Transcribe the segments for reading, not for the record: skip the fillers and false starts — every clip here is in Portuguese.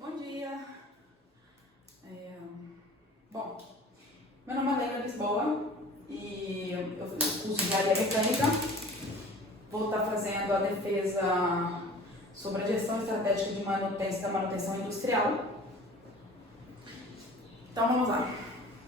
Bom dia. Bom, meu nome é Leila Lisboa e eu fiz curso de engenharia mecânica. Vou estar fazendo a defesa sobre a gestão estratégica de manutenção industrial. Então vamos lá.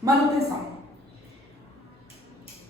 Manutenção.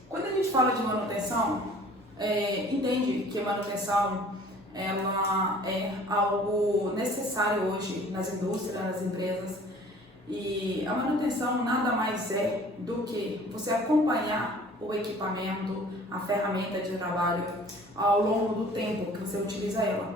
Quando a gente fala de manutenção, entende que a manutenção ela é algo necessário hoje nas indústrias, nas empresas. E a manutenção nada mais é do que você acompanhar o equipamento, a ferramenta de trabalho ao longo do tempo que você utiliza ela.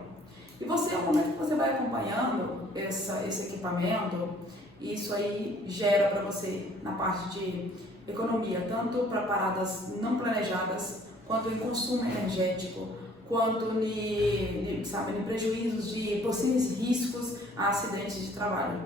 E você, ao momento que você vai acompanhando esse equipamento, isso aí gera para você na parte de economia, tanto para paradas não planejadas, quanto em consumo energético, quanto em prejuízos de possíveis riscos a acidentes de trabalho.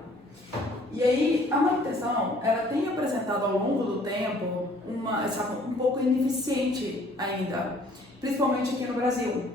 E aí, a manutenção, ela tem apresentado ao longo do tempo um pouco ineficiente ainda, principalmente aqui no Brasil.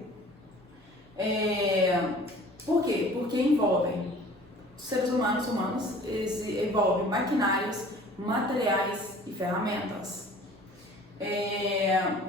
Por quê? Porque envolvem seres humanos, envolve maquinários, materiais e ferramentas.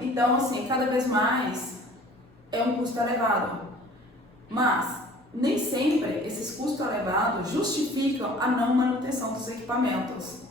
Então, assim, cada vez mais é um custo elevado, mas nem sempre esses custos elevados justificam a não manutenção dos equipamentos.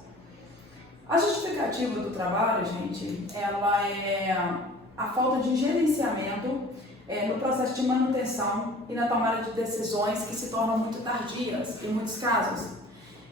A justificativa do trabalho, gente, ela é a falta de gerenciamento no processo de manutenção e na tomada de decisões que se tornam muito tardias em muitos casos.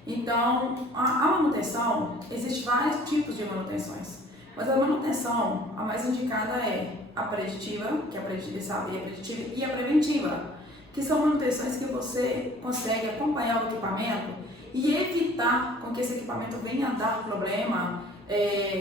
Então, a manutenção, existem vários tipos de manutenções, mas a manutenção, a mais indicada é a preditiva, que é a preditiva e a preventiva, que são manutenções que você consegue acompanhar o equipamento e evitar com que esse equipamento venha a dar problema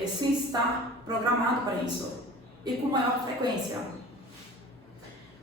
sem estar programado para isso e com maior frequência.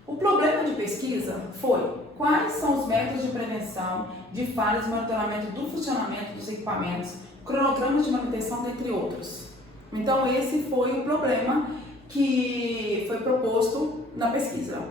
O problema de pesquisa foi quais são os métodos de prevenção de falhas e monitoramento do funcionamento dos equipamentos, cronogramas de manutenção, dentre outros. Então esse foi o problema que foi proposto na pesquisa.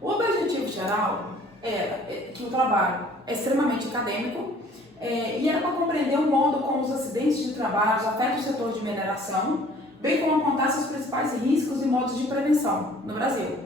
O objetivo geral era que o trabalho é extremamente acadêmico e era para compreender o modo como os acidentes de trabalho afetam o setor de mineração, bem como apontar seus principais riscos e modos de prevenção no Brasil.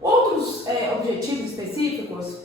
Outros objetivos específicos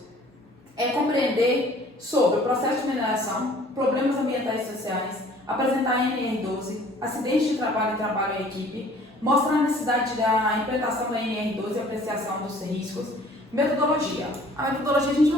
é compreender sobre o processo de mineração, problemas ambientais e sociais, apresentar a NR12, acidentes de trabalho e trabalho em equipe, mostrar a necessidade da implementação da NR12 e apreciação dos riscos. Metodologia. A metodologia a gente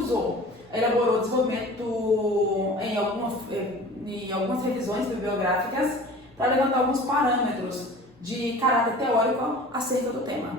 elaborou o desenvolvimento em algumas revisões bibliográficas para levantar alguns parâmetros de caráter teórico acerca do tema.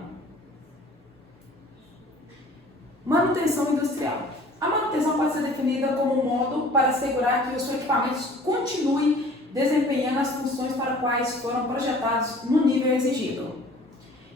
Manutenção industrial. A manutenção pode ser definida como um modo para assegurar que os seus equipamentos continuem desempenhando as funções para quais foram projetados no nível exigido.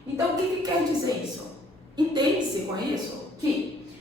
Então, o que quer dizer isso? Entende-se com isso que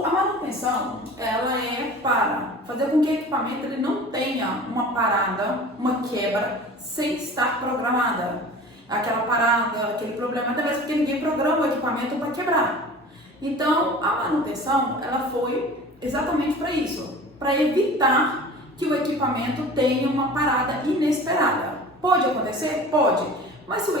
a manutenção ela é para fazer com que o equipamento ele não tenha uma parada, uma quebra, sem estar programada. Aquela parada, aquele problema, até mesmo porque ninguém programa o equipamento para quebrar. Então, a manutenção ela foi exatamente para isso, para evitar que o equipamento tenha uma parada inesperada. Pode acontecer? Pode. Mas se o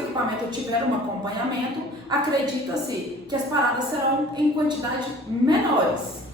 equipamento tiver um acompanhamento, acredita-se que as paradas serão em quantidade menores.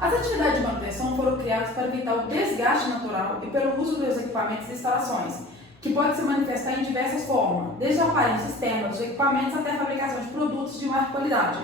As atividades de manutenção foram criadas para evitar o desgaste natural e pelo uso dos equipamentos e instalações, que pode se manifestar em diversas formas, desde a aparência externa dos equipamentos até a fabricação de produtos de maior qualidade.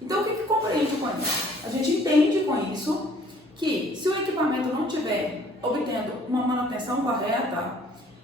Então, o que compreende com isso? A gente entende com isso que se o equipamento não estiver obtendo uma manutenção correta,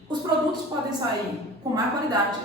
os produtos podem sair com má qualidade,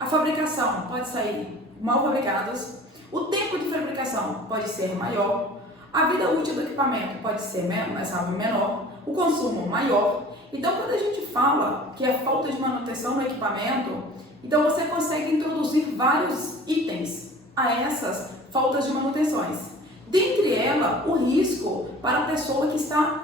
a fabricação pode sair mal fabricados, o tempo de fabricação pode ser maior, a vida útil do equipamento pode ser menor, o consumo maior. Então, quando a gente fala que é falta de manutenção no equipamento, então você consegue introduzir vários itens a essas faltas de manutenções. Dentre elas, o risco para a pessoa que está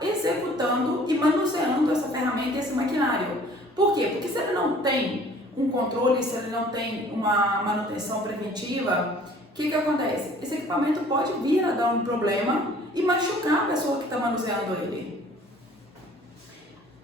executando e manuseando essa ferramenta e esse maquinário. Por quê? Porque se ele não tem um controle, se ele não tem uma manutenção preventiva que acontece? Esse equipamento pode vir a dar um problema e machucar a pessoa que está manuseando ele.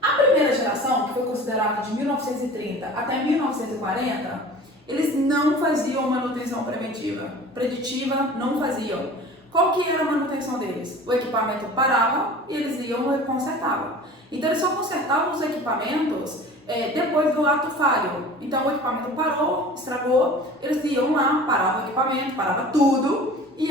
A primeira geração, que foi considerada de 1930 até 1940, eles não faziam manutenção preventiva, preditiva não faziam. Qual que era a manutenção deles? O equipamento parava e eles iam e consertavam. Então eles só consertavam os equipamentos depois do ato falho. Então o equipamento parou, estragou, eles iam lá, paravam o equipamento, parava tudo e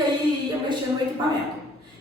aí ia mexer no equipamento.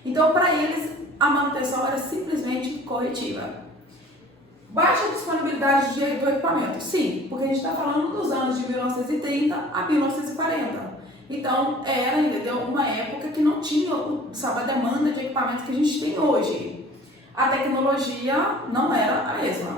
Então para eles a manutenção era simplesmente corretiva. Baixa disponibilidade do equipamento, sim, porque a gente está falando dos anos de 1930 a 1940. Então, era, entendeu, uma época que não tinha a demanda de equipamento que a gente tem hoje. A tecnologia não era a mesma.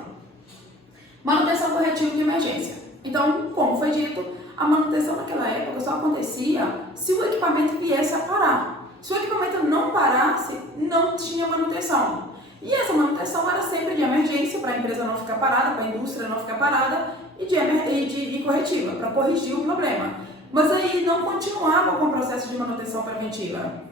Manutenção corretiva de emergência. Então, como foi dito, a manutenção naquela época só acontecia se o equipamento viesse a parar. Se o equipamento não parasse, não tinha manutenção. E essa manutenção era sempre de emergência, para a empresa não ficar parada, para a indústria não ficar parada, e de corretiva, para corrigir o problema. Mas aí não continuava com o processo de manutenção preventiva.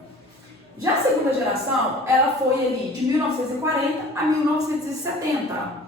Já a segunda geração, ela foi ali de 1940 a 1970.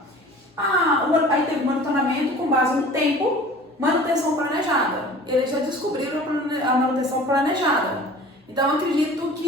Aí teve monitoramento com base no tempo, manutenção planejada. Eles já descobriram a manutenção planejada. Então acreditamos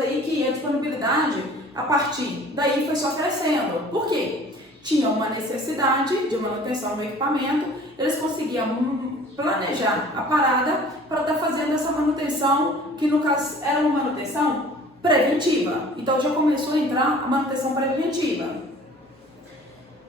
aí que a disponibilidade a partir daí foi só crescendo. Por quê? Tinha uma necessidade de manutenção do equipamento, eles conseguiam planejar a parada para estar fazendo essa manutenção, que no caso era uma manutenção preventiva. Então já começou a entrar a manutenção preventiva.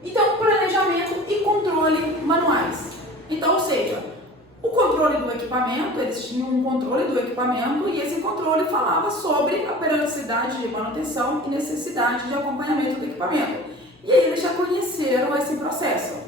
Então, planejamento e controle manuais. Então, ou seja, o controle do equipamento, eles tinham um controle do equipamento e esse controle falava sobre a periodicidade de manutenção e necessidade de acompanhamento do equipamento. E aí eles já conheceram esse processo,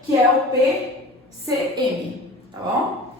que é o PCM, tá bom?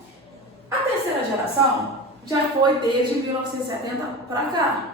A terceira geração já foi desde 1970 para cá.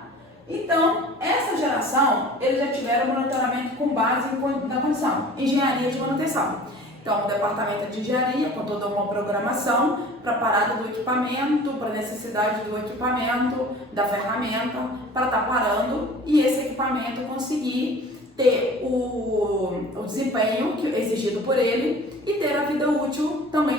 Então, essa geração, eles já tiveram monitoramento com base na condição, engenharia de manutenção. Então, o departamento de engenharia, com toda uma programação para a parada do equipamento, para a necessidade do equipamento, da ferramenta, para estar parando e esse equipamento conseguir ter o desempenho exigido por ele e ter a vida útil também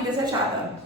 desejada.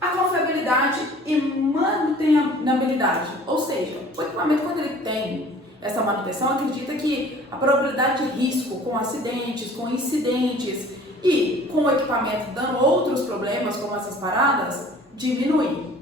A confiabilidade e manutenabilidade, ou seja, o equipamento, quando ele tem essa manutenção, acredita que a probabilidade de risco com acidentes, com incidentes e com o equipamento dando outros problemas, como essas paradas, diminui.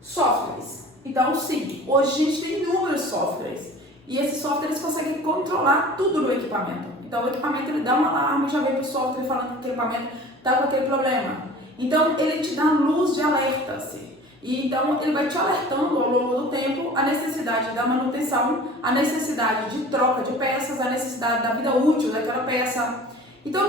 Softwares. Então, sim, hoje a gente tem inúmeros softwares e esses softwares conseguem controlar tudo no equipamento. Então, o equipamento ele dá um alarme e já vem para o software falando que o equipamento está com aquele problema. Então, ele te dá luz de alerta-se. E então, ele vai te alertando ao longo do tempo a necessidade da manutenção, a necessidade de troca de peças, a necessidade da vida útil daquela peça. Então,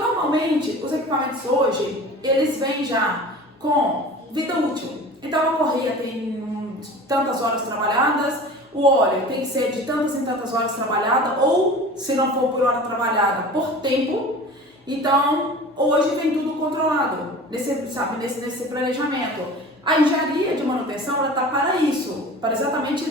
normalmente, os equipamentos hoje, eles vêm já com vida útil. Então, a correia tem tantas horas trabalhadas, o óleo tem que ser de tantas em tantas horas trabalhada, ou, se não for por hora trabalhada, por tempo. Então, hoje vem tudo controlado, nesse planejamento. A engenharia de manutenção ela está para isso, para exatamente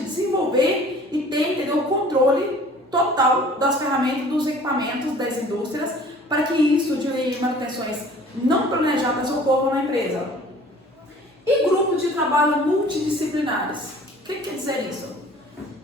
desenvolver e ter o controle total das ferramentas, dos equipamentos das indústrias, para que isso de manutenções não planejadas ocorram na empresa. E grupos de trabalho multidisciplinares. O que quer dizer isso?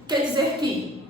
Quer dizer que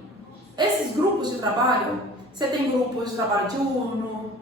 esses grupos de trabalho, você tem grupos de trabalho diurno,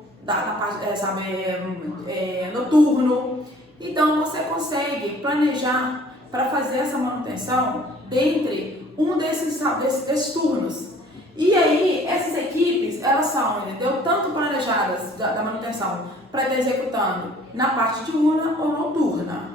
noturno. Então você consegue planejar para fazer essa manutenção dentre um desses turnos. E aí essas equipes, elas são, entendeu? Tanto planejadas da manutenção para estar executando na parte diurna ou noturna.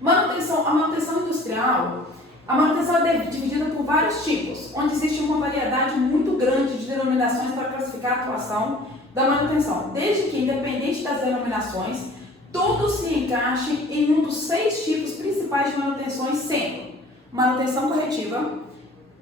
A manutenção industrial, a manutenção é dividida por vários tipos, onde existe uma variedade muito grande de denominações para classificar a atuação da manutenção, desde que, independente das denominações, todos se encaixem em um dos 6 tipos principais de manutenções, sendo manutenção corretiva,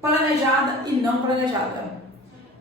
planejada e não planejada,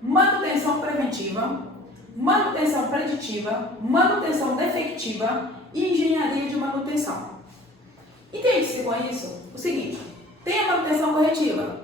manutenção preventiva, manutenção preditiva, manutenção defectiva e engenharia de manutenção. Entende-se com isso? O seguinte, tem a manutenção corretiva.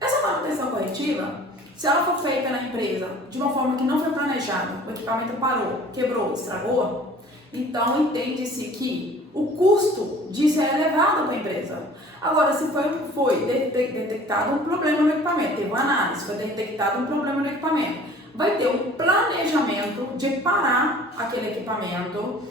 Essa manutenção corretiva, se ela for feita na empresa de uma forma que não foi planejada, o equipamento parou, quebrou, estragou, então entende-se que o custo disso é elevado para a empresa. Agora, se foi detectado um problema no equipamento, teve uma análise, foi detectado um problema no equipamento, vai ter um planejamento de parar aquele equipamento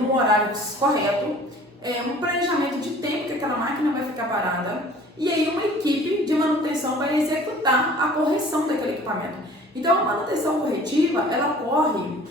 no horário correto, um planejamento de tempo que aquela máquina vai ficar parada, e aí uma equipe de manutenção vai executar a correção daquele equipamento. Então, a manutenção corretiva, ela ocorre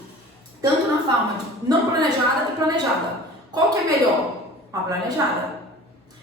tanto na forma de não planejada e planejada. Qual que é melhor? A planejada.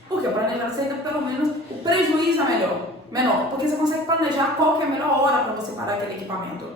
Porque a planejada você ainda, pelo menos, o prejuízo é menor, porque você consegue planejar qual que é a melhor hora para você parar aquele equipamento.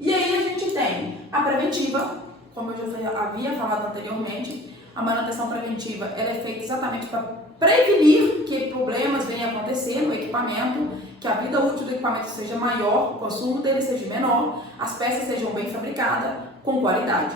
E aí a gente tem a preventiva, como eu já havia falado anteriormente. A manutenção preventiva ela é feita exatamente para prevenir que problemas venham a acontecer no equipamento, que a vida útil do equipamento seja maior, o consumo dele seja menor, as peças sejam bem fabricadas, com qualidade.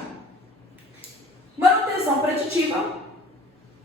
Manutenção preditiva,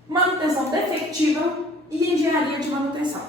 manutenção defectiva e engenharia de manutenção.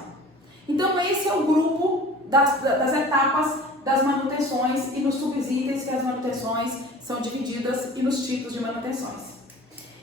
Então esse é o grupo das etapas das manutenções e nos subitens que as manutenções são divididas e nos tipos de manutenções.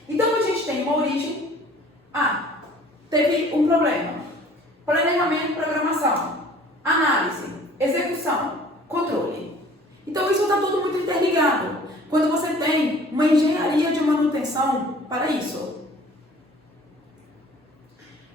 Então a gente tem uma origem, teve um problema, planejamento, programação, análise, execução, controle. Então isso está tudo muito interligado, quando você tem uma engenharia de manutenção para isso.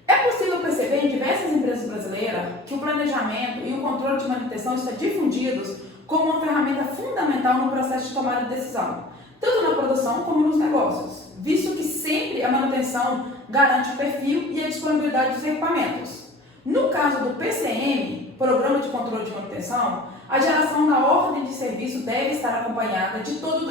É possível perceber em diversas empresas brasileiras que o planejamento e o controle de manutenção estão difundidos como uma ferramenta fundamental no processo de tomada de decisão, tanto na produção como nos negócios, visto que sempre a manutenção garante o perfil e a disponibilidade dos equipamentos. No caso do PCM, Programa de Controle de Manutenção, a geração da ordem de serviço deve estar acompanhada de todo o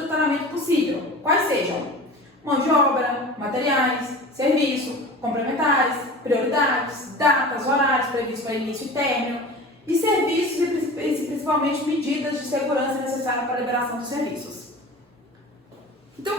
detalhamento possível, quais sejam mão de obra, materiais, serviço, complementares, prioridades, datas, horários previstos para início e término, e serviços e principalmente medidas de segurança necessárias para a liberação dos serviços. Então,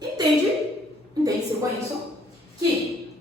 entende-se com isso que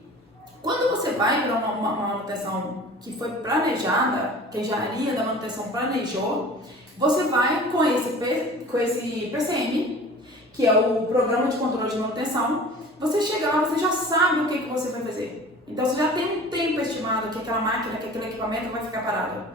quando você vai para uma manutenção que foi planejada, que a engenharia da manutenção planejou, você vai com esse PCM, que é o Programa de Controle de Manutenção, você chega lá, você já sabe o que você vai fazer. Então você já tem um tempo estimado que aquela máquina, que aquele equipamento vai ficar parado.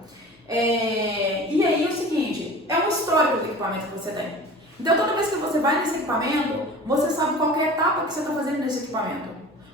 E aí é o seguinte, é um histórico do equipamento que você tem. Então, toda vez que você vai nesse equipamento, você sabe qual que é a etapa que você está fazendo nesse equipamento.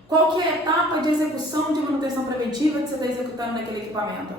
Qual que é a etapa de execução de manutenção preventiva que você está executando naquele equipamento.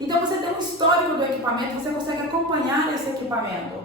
Então, você tem um histórico do equipamento, você consegue acompanhar esse equipamento.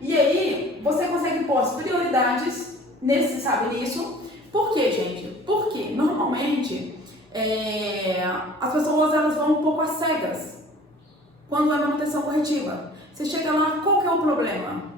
E aí, você consegue pôr as prioridades nisso. Por quê, gente? Porque, normalmente, as pessoas elas vão um pouco às cegas quando é manutenção corretiva. Você chega lá, qual que é o problema?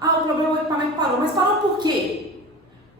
O problema é o equipamento parou. Mas parou por quê?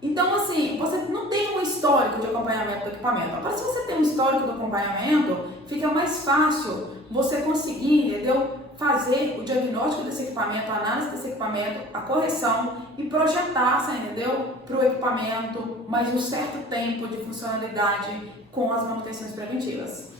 Então, assim, você não tem um histórico de acompanhamento do equipamento. Agora, se você tem um histórico do acompanhamento, fica mais fácil você conseguir, entendeu? Fazer o diagnóstico desse equipamento, a análise desse equipamento, a correção e projetar, entendeu? Para o equipamento mais um certo tempo de funcionalidade com as manutenções preventivas.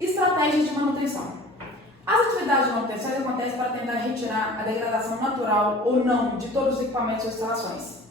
Estratégias de manutenção. As atividades de manutenção acontecem para tentar retirar a degradação natural ou não de todos os equipamentos ou instalações.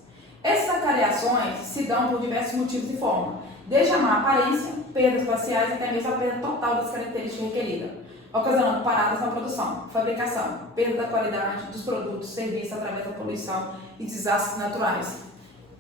Essas acariações se dão por diversos motivos e formas, desde a má aparência, perdas parciais até mesmo a perda total das características requeridas, ocasionando paradas na produção, fabricação, perda da qualidade dos produtos, serviços através da poluição e desastres naturais.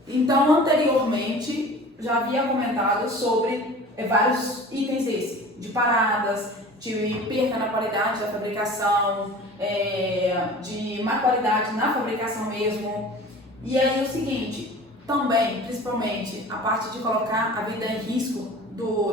Então, anteriormente, já havia comentado sobre vários itens de paradas, de perda na qualidade da fabricação, de má qualidade na fabricação mesmo. E aí é o seguinte, também, principalmente, a parte de colocar a vida em risco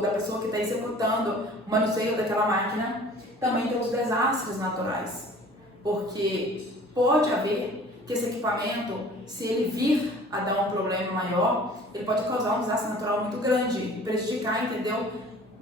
da pessoa que está executando o manuseio daquela máquina, também tem os desastres naturais. Porque pode haver que esse equipamento, se ele vir a dar um problema maior, ele pode causar um desastre natural muito grande e prejudicar, entendeu?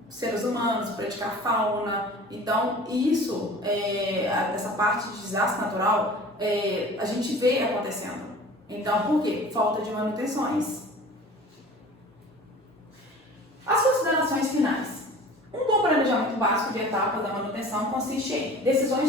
Seres humanos, prejudicar a fauna. Então, essa parte de desastre natural a gente vê acontecendo. Então, por quê? Falta de manutenções. As considerações finais. Um bom planejamento básico de etapas da manutenção consiste em decisões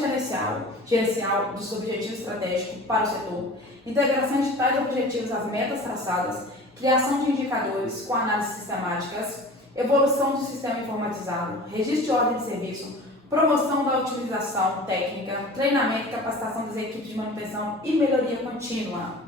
gerencial dos objetivos estratégicos para o setor, integração de tais objetivos às metas traçadas, criação de indicadores com análises sistemáticas, evolução do sistema informatizado, registro de ordem de serviço, promoção da utilização técnica, treinamento e capacitação das equipes de manutenção e melhoria contínua.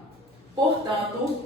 Portanto,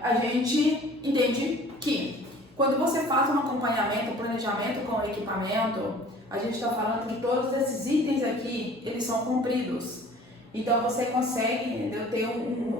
a gente entende que quando você faz um acompanhamento, um planejamento com o equipamento, a gente está falando que todos esses itens aqui, eles são cumpridos. Então, você consegue, entendeu,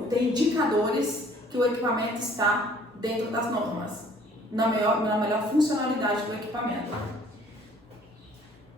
ter indicadores que o equipamento está dentro das normas, na melhor funcionalidade do equipamento.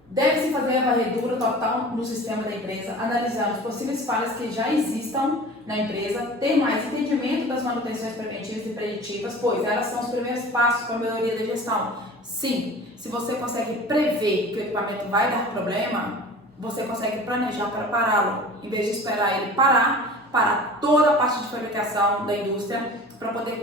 Deve-se fazer a varredura total no sistema da empresa, analisando as possíveis falhas que já existam na empresa, ter mais entendimento das manutenções preventivas e preditivas, pois elas são os primeiros passos para a melhoria da gestão. Sim, se você consegue prever que o equipamento vai dar problema, você consegue planejar para pará-lo, em vez de esperar ele parar toda a parte de fabricação da indústria para poder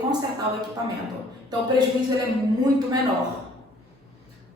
consertar o equipamento. Então o prejuízo ele é muito menor.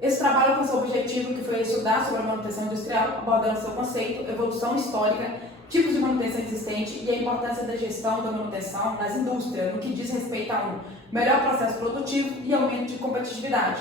Esse trabalho com seu objetivo, que foi estudar sobre a manutenção industrial, abordando seu conceito, evolução histórica, tipos de manutenção existente e a importância da gestão da manutenção nas indústrias, no que diz respeito a um melhor processo produtivo e aumento de competitividade.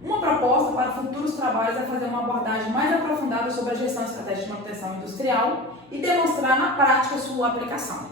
Uma proposta para futuros trabalhos é fazer uma abordagem mais aprofundada sobre a gestão estratégica de manutenção industrial e demonstrar na prática sua aplicação.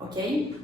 Ok?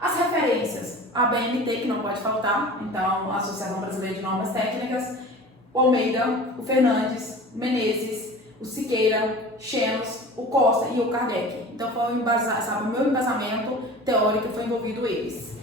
As referências, a BNT, que não pode faltar, então a Associação Brasileira de Normas Técnicas, o Almeida, o Fernandes, Menezes, o Siqueira, Xenos, o Costa e o Kardec. Então foi o meu embasamento teórico foi envolvido eles.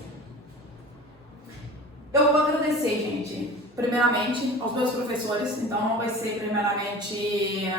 Eu vou agradecer, gente, primeiramente aos meus professores, então não vai ser primeiramente,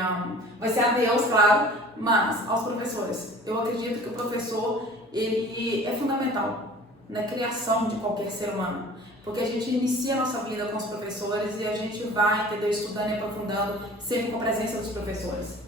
vai ser a Deus, claro, mas aos professores. Eu acredito que o professor ele é fundamental na criação de qualquer ser humano, porque a gente inicia a nossa vida com os professores e a gente vai, entendeu, estudando e aprofundando sempre com a presença dos professores.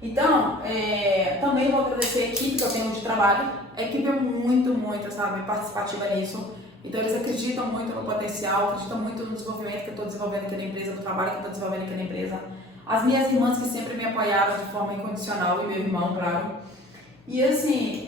Então, também vou agradecer a equipe que eu tenho de trabalho. A equipe é muito, sabe, participativa nisso. Então, eles acreditam muito no potencial, acreditam muito no desenvolvimento que eu estou desenvolvendo aqui na empresa, no trabalho que eu estou desenvolvendo aqui na empresa. As minhas irmãs que sempre me apoiaram de forma incondicional, e meu irmão, claro. E assim,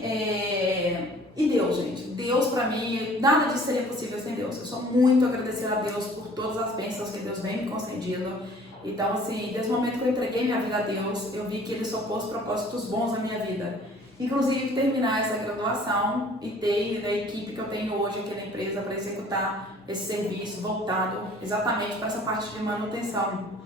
e Deus, gente. Deus pra mim, nada disso seria possível sem Deus. Eu sou muito agradecida a Deus por todas as bênçãos que Deus vem me concedendo. Então, assim, desde o momento que eu entreguei minha vida a Deus, eu vi que Ele só pôs propósitos bons na minha vida. Inclusive, terminar essa graduação e ter a equipe que eu tenho hoje aqui na empresa para executar esse serviço voltado exatamente para essa parte de manutenção.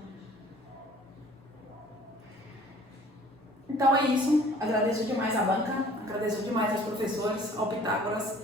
Então é isso, agradeço demais a banca, agradeço demais aos professores, ao Pitágoras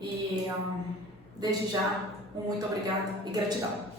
e desde já um muito obrigado e gratidão.